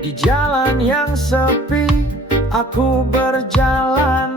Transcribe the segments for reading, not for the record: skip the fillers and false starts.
Di jalan yang sepi aku berjalan,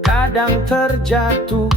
kadang terjatuh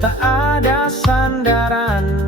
tak ada sandaran.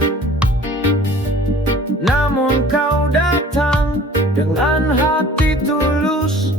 Namun kau datang dengan hati tulus,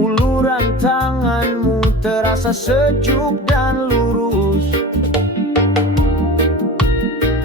uluran tanganmu terasa sejuk dan lurus.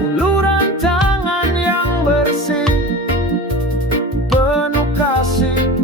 Uluran tangan yang bersih, penuh kasih,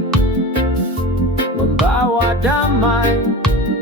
membawa damai,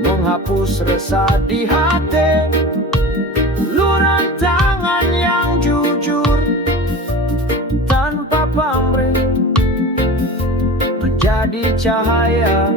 menghapus resah di hati. Uluran tangan yang jujur, tanpa pamrih, menjadi cahaya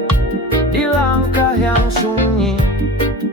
di langkah yang sunyi.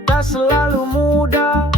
Tak selalu mudah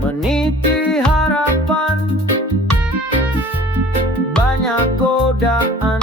meniti harapan, banyak godaan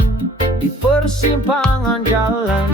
di persimpangan jalan.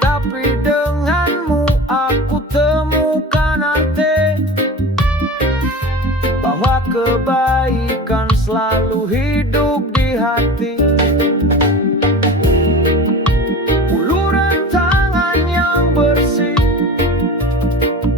Tapi denganmu aku temukan arti, bahwa kebaikan selalu hidup di hati. Uluran tangan yang bersih,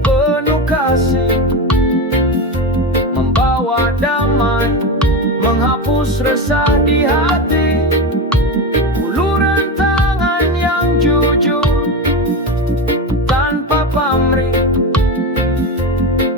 penuh kasih, membawa damai, menghapus resah di hati. Uluran tangan yang jujur, tanpa pamrih,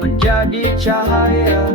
menjadi cahaya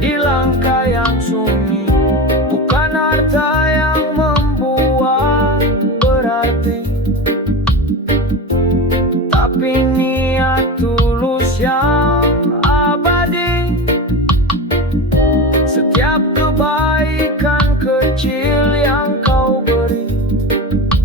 di langkah yang sunyi. Bukan harta yang membuat berarti, tapi niat tulus yang abadi. Setiap kebaikan kecil yang kau beri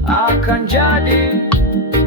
akan jadi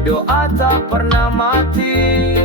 doa tak pernah mati.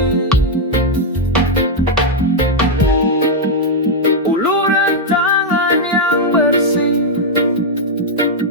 Uluran tangan yang bersih,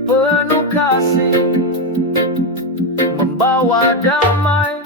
penuh kasih, membawa damai,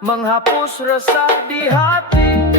menghapus resah di hati.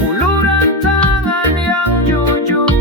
Uluran tangan yang jujur,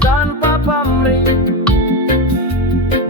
tanpa pamrih,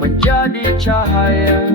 menjadi cahaya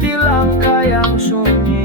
di langkah yang sunyi.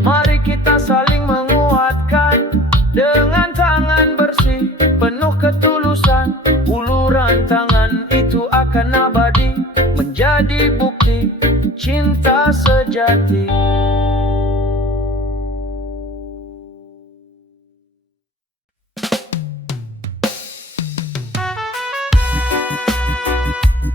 Mari kita saling menguatkan dengan tangan bersih, penuh ketulusan. Uluran tangan itu akan abadi, menjadi bukti cinta sejati.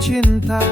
Cinta,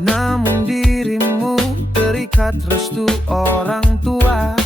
namun dirimu terikat restu orang tua.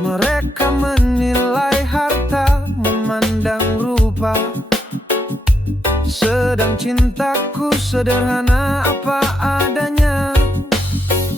Mereka menilai harta, memandang rupa, sedang cintaku sederhana apa adanya.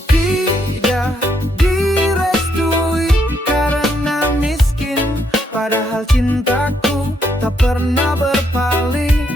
Tidak direstui karena miskin, padahal cintaku tak pernah berpaling.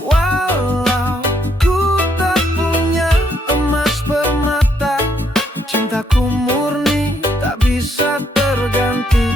Walau ku tak punya emas permata, cintaku murni tak bisa terganti.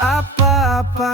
Apa-apa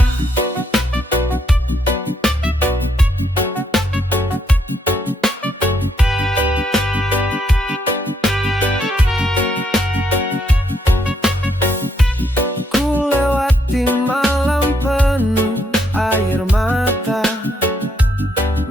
ku lewati malam penuh air mata,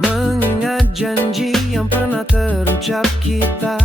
mengingat janji yang pernah terucap kita.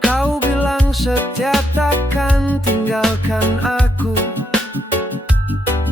Kau bilang setia takkan tinggalkan aku,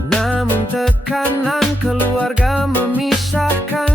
namun tekanan keluarga memisahkan.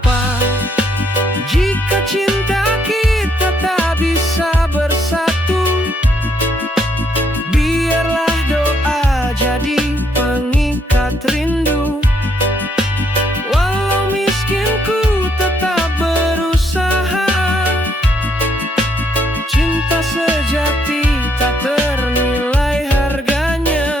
cinta sejati tak ternilai harganya.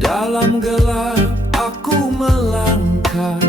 Dalam gelap aku melangkah,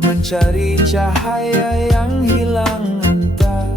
mencari cahaya yang hilang entah.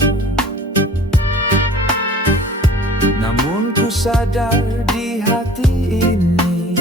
Namun ku sadar di hati ini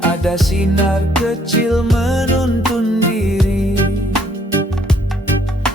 ada sinar kecil menuntun diri.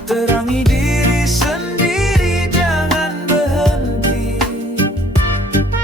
Terangi diri sendiri, jangan berhenti.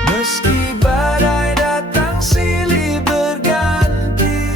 Meski badai datang silih berganti,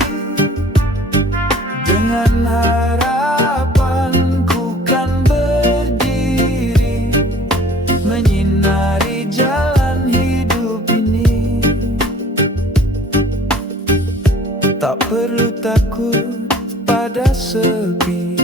dengan harapan ku kan berdiri, menyinari jalan hidup ini. Tak perlu takut pada sepi,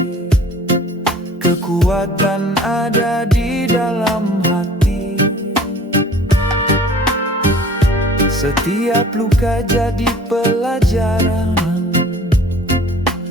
kekuatan ada di dalam hati. Setiap luka jadi pelajaran,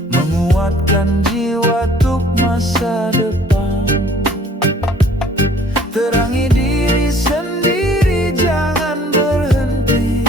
menguatkan jiwa untuk masa depan. Terangi diri sendiri, jangan berhenti.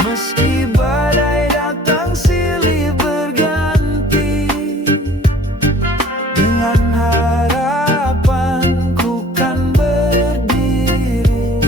Meski badai datang silih berganti, dengan harapan ku kan berdiri,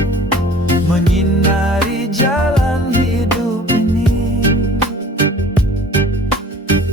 menyinari jalan hidup ini.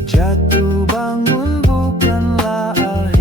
Jatuh bangun bukanlah akhir,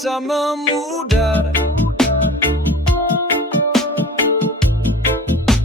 terasa memudar.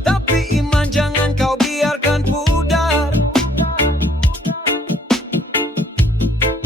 Tapi iman jangan kau biarkan pudar.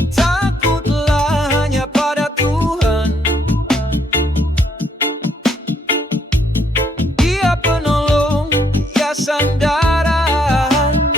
Takutlah hanya pada Tuhan. Dia penolong, Dia sandaran.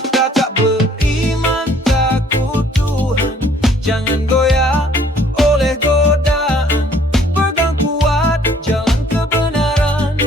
Kita tak beriman, takut Tuhan. Jangan goyah oleh godaan. Pegang kuat jalan kebenaran.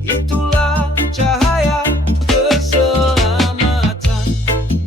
Itulah cahaya keselamatan.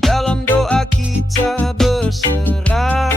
Dalam doa kita berserah.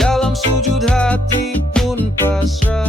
Dalam sujud hati pun pasrah.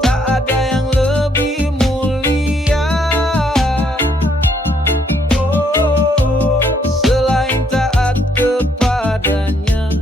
Tak ada yang lebih mulia selain taat kepadanya.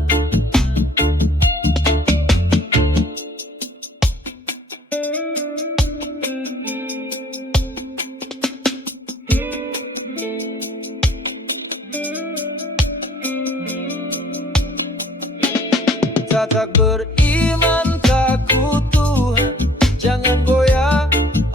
Tak beriman, takut Tuhan. Jangan goyah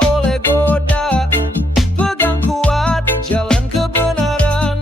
oleh godaan. Pegang kuat jalan kebenaran.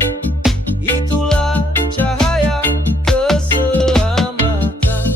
Itulah cahaya keselamatan.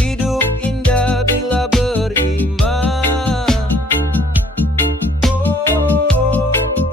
Hidup indah bila beriman.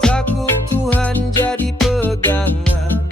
Takut Tuhan jadi pegangan.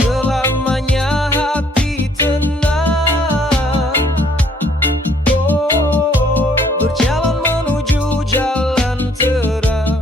Selamanya hati tenang. Berjalan menuju jalan terang.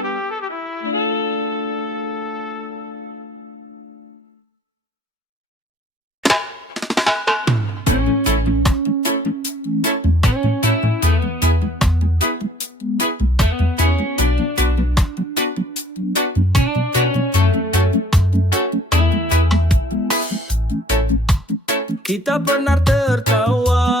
Kita pernah tertawa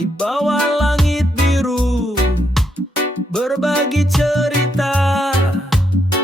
di bawah langit biru, berbagi cerita,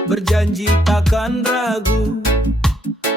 berjanji takkan ragu.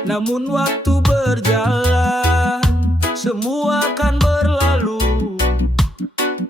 Namun waktu berjalan, semua akan berlalu.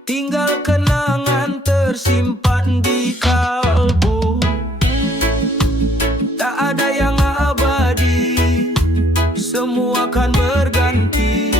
Tinggal kenangan tersimpan di kalbu. Tak ada yang abadi, semua akan berganti.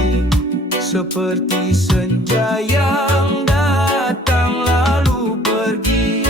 Seperti senja yang datang lalu pergi.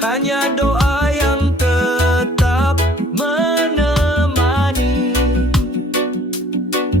Hanya doa yang tetap menemani.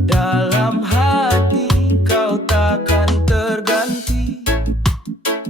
Dalam hati kau takkan terganti.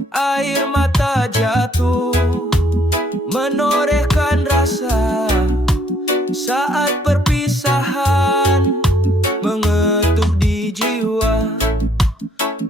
Air mata jatuh menorehkan rasa saat perpisahan mengetuk di jiwa.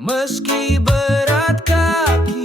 Meski berat kaki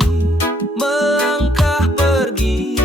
melangkah pergi,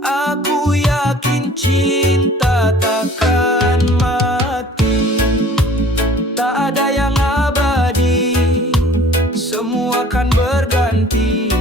aku yakin cinta takkan mati. Tak ada yang abadi, semua akan berganti.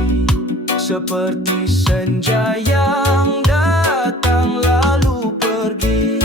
Seperti senja yang datang lalu pergi.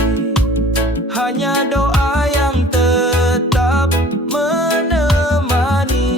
Hanya doa yang tetap menemani.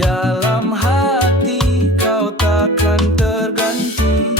Dalam hati kau takkan terganti.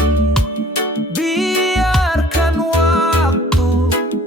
Biarkan waktu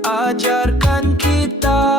ajarkan kita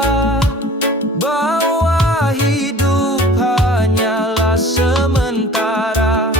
bahwa hidup hanyalah sementara.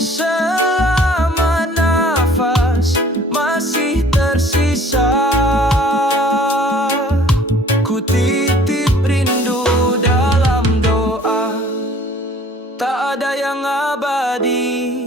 Selama nafas masih tersisa, ku titip rindu dalam doa. Tak ada yang abadi,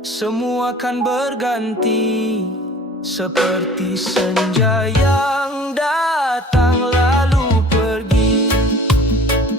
semua akan berganti. Seperti senja yang datang lalu pergi.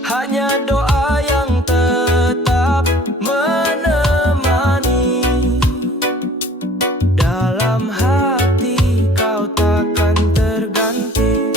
Hanya doa yang tetap menemani. Dalam hati kau takkan terganti.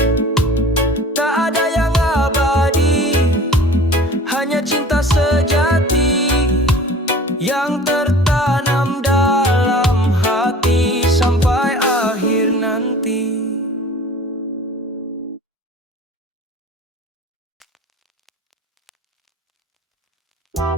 Kau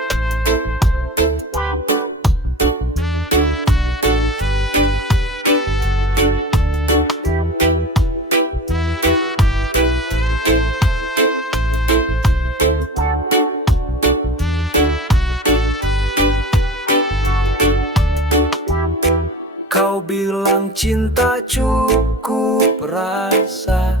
bilang cinta cukup rasa,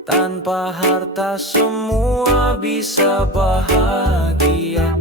tanpa harta semua bisa bahagia.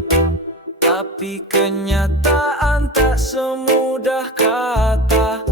Tapi kenyataan tak semudah kata.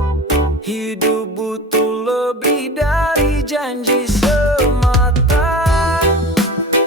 Hidup butuh lebih dari janji semata.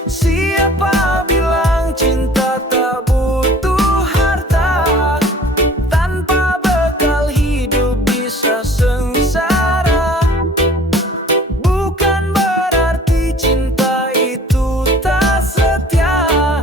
Siapa bilang cinta tak butuh harta? Tanpa bekal hidup bisa sengsara. Bukan berarti cinta itu tak setia,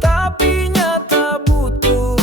tapi nyata butuh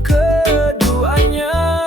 keduanya.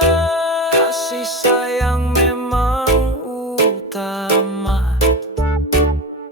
Kasih sayang memang utama,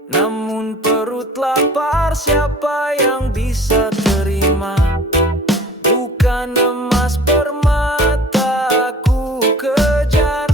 namun perut lapar siapa yang bisa terima? Bukan emas permata aku kejar,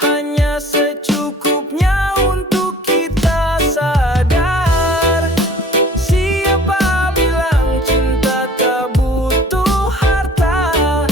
hanya secukupnya untuk kita sadar. Siapa bilang cinta tak butuh harta?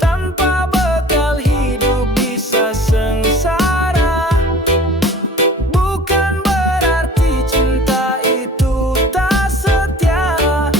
Tanpa bekal hidup bisa sengsara. Bukan berarti cinta itu tak setia,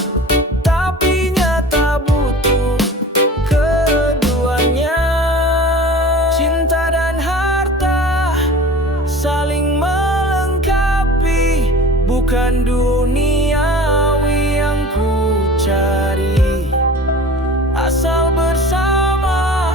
tapi nyata butuh keduanya. Cinta dan harta saling melengkapi, bukan duniawi yang ku cari. Asal bersama,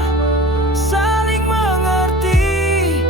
saling mengerti,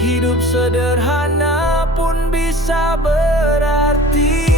hidup sederhana pun bisa berarti.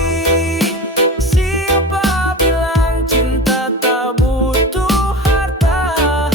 Siapa bilang cinta tak butuh harta?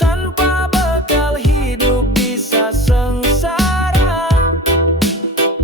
Tanpa bekal hidup bisa sengsara.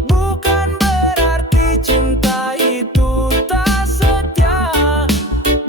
Bukan berarti cinta itu tak setia,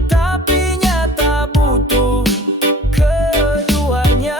tapi nyata butuh keduanya.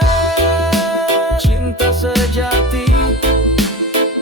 Cinta sejati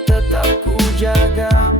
tetap ku jaga,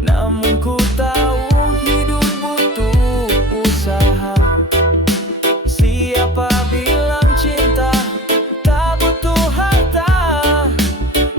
namun ku tahu hidup butuh usaha. Siapa bilang cinta tak butuh harta?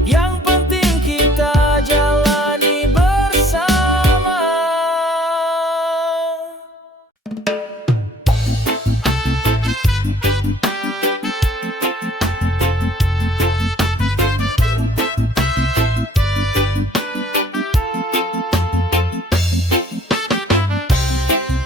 Yang penting kita jalani bersama.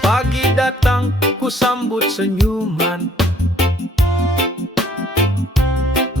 Pagi datang ku sambut senyuman,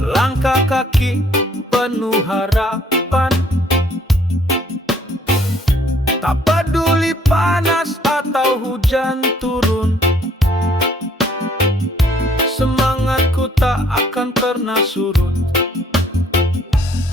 langkah kaki penuh harapan. Tak peduli panas atau hujan turun, semangatku tak akan pernah surut.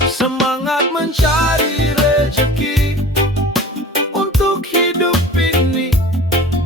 Semangat mencari rezeki untuk hidup ini.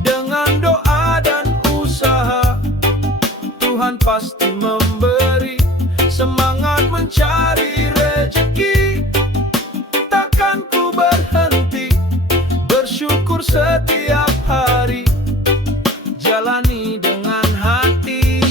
Dengan doa dan usaha, Tuhan pasti memberi. Semangat mencari rezeki, takkan ku berhenti. Bersyukur setiap hari, jalani dengan hati.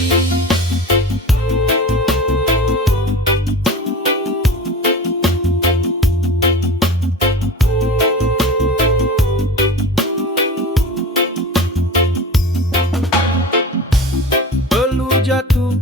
Perlu jatuh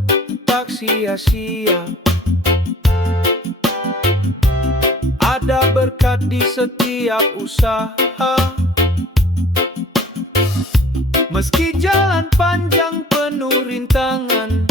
tak sia-sia, ada berkat di setiap usaha. Meski jalan panjang penuh rintangan,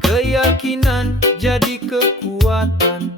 keyakinan jadi kekuatan.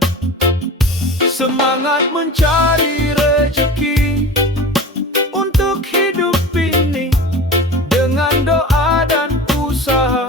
Semangat mencari rezeki untuk hidup ini. Dengan doa dan usaha,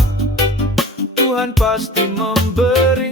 Tuhan pasti memberi.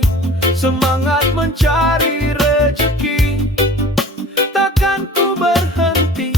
Semangat mencari rezeki, takkan ku berhenti.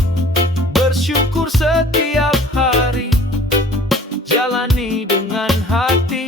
Bersyukur setiap hari, jalani dengan hati.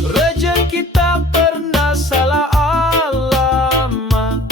Rezeki tak pernah salah alamat,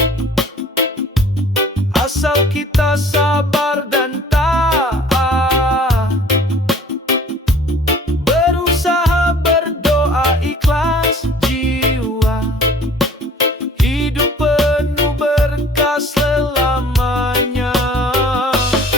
asal kita sabar dan taat. Berusaha, berdoa, ikhlas jiwa, hidup penuh berkah selamanya.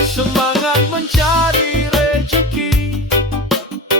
Semangat mencari rezeki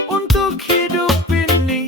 untuk hidup ini,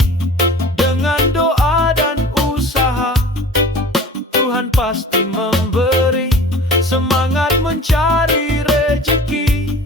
dengan doa dan usaha Tuhan pasti memberi. Semangat mencari rezeki,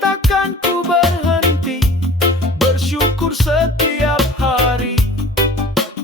takkan ku berhenti. Bersyukur setiap hari,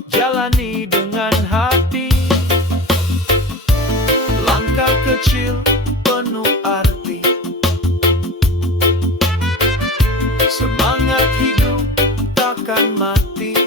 jalani dengan hati. Langkah kecil penuh arti, semangat hidup takkan mati.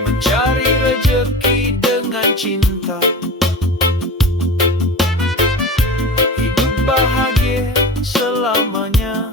Mencari rezeki dengan cinta, hidup bahagia selamanya.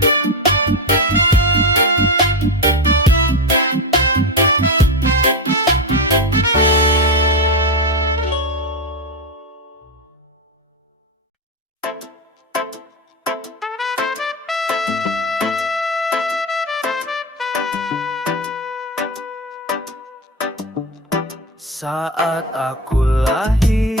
Saat aku lahir,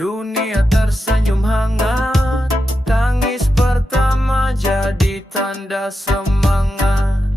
dunia tersenyum hangat. Tangis pertama jadi tanda semangat.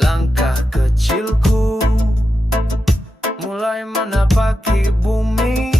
Langkah kecilku mulai menapaki bumi.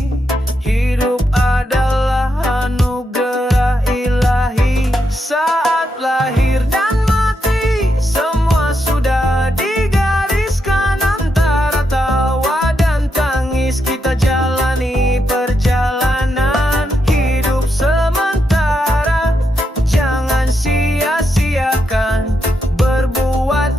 Hidup adalah anugerah ilahi. Saat lahir dan mati, semua sudah digariskan. Antara tawa dan tangis kita jalani perjalanan hidup sementara. Jangan sia-siakan berbuat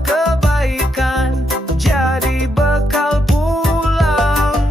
kebaikan, jadi bekal pulang.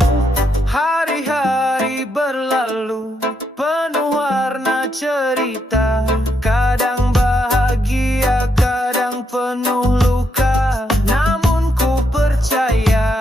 Hari-hari berlalu penuh warna cerita. Kadang bahagia, kadang penuh luka. Namun ku percaya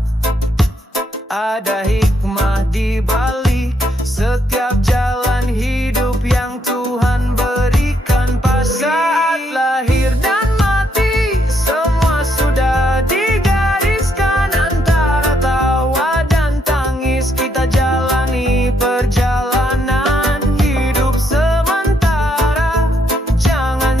ada hikmah di balik setiap jalan hidup yang Tuhan berikan pasti. Saat lahir dan mati, semua sudah digariskan. Antara tawa dan tangis kita jalani perjalanan hidup sementara. Jangan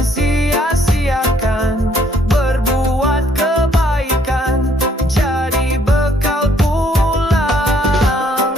sia-siakan berbuat kebaikan, jadi bekal pulang.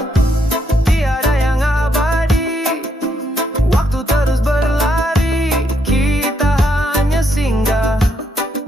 Tiada yang abadi, waktu terus berlari. Kita hanya singgah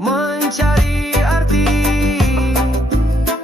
mencari arti.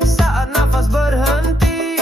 Saat nafas berhenti,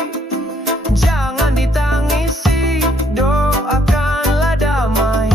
jangan ditangisi. Doakanlah damai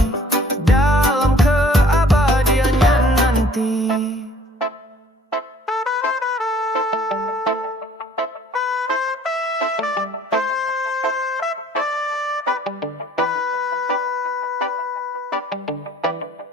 dalam keabadiannya nanti.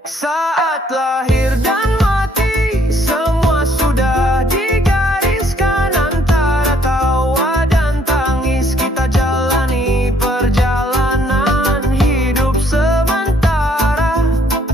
Saat lahir dan mati, semua sudah digariskan. Antara tawa dan tangis kita jalani perjalanan hidup sementara.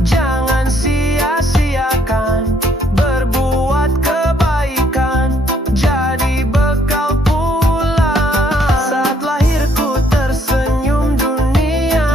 Jangan sia-siakan berbuat kebaikan, jadi bekal pulang. Saat lahirku tersenyum dunia,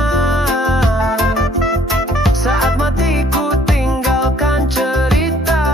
saat matiku tinggalkan cerita.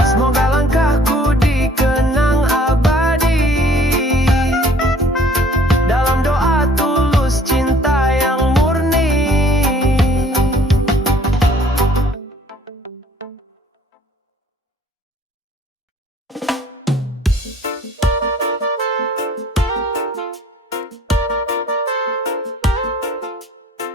Semoga langkahku dikenang abadi dalam doa tulus cinta yang murni.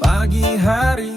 Pagi hari,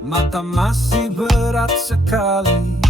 mata masih berat sekali.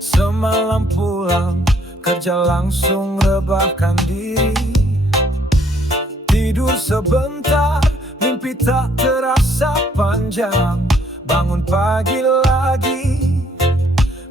Semalam pulang kerja langsung rebahkan diri. Tidur sebentar, mimpi tak terasa panjang. Bangun pagi lagi,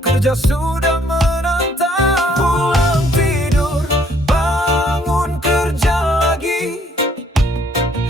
kerja sudah menantang. Pulang tidur, bangun kerja lagi.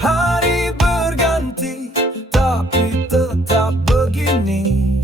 Hari berganti, tapi tetap begini.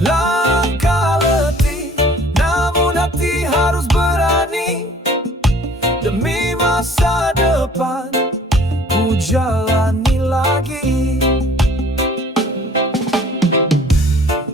Langkah letih, namun hati harus berani. Demi masa depan, ku jalani lagi.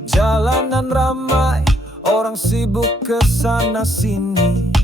Jalanan ramai, orang sibuk kesana sini.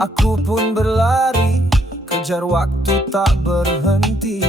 Aku pun berlari, kejar waktu tak berhenti.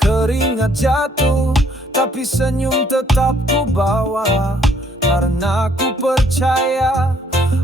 Keringat jatuh, tapi senyum tetap ku bawa. Karena ku percaya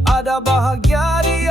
ada bahagia di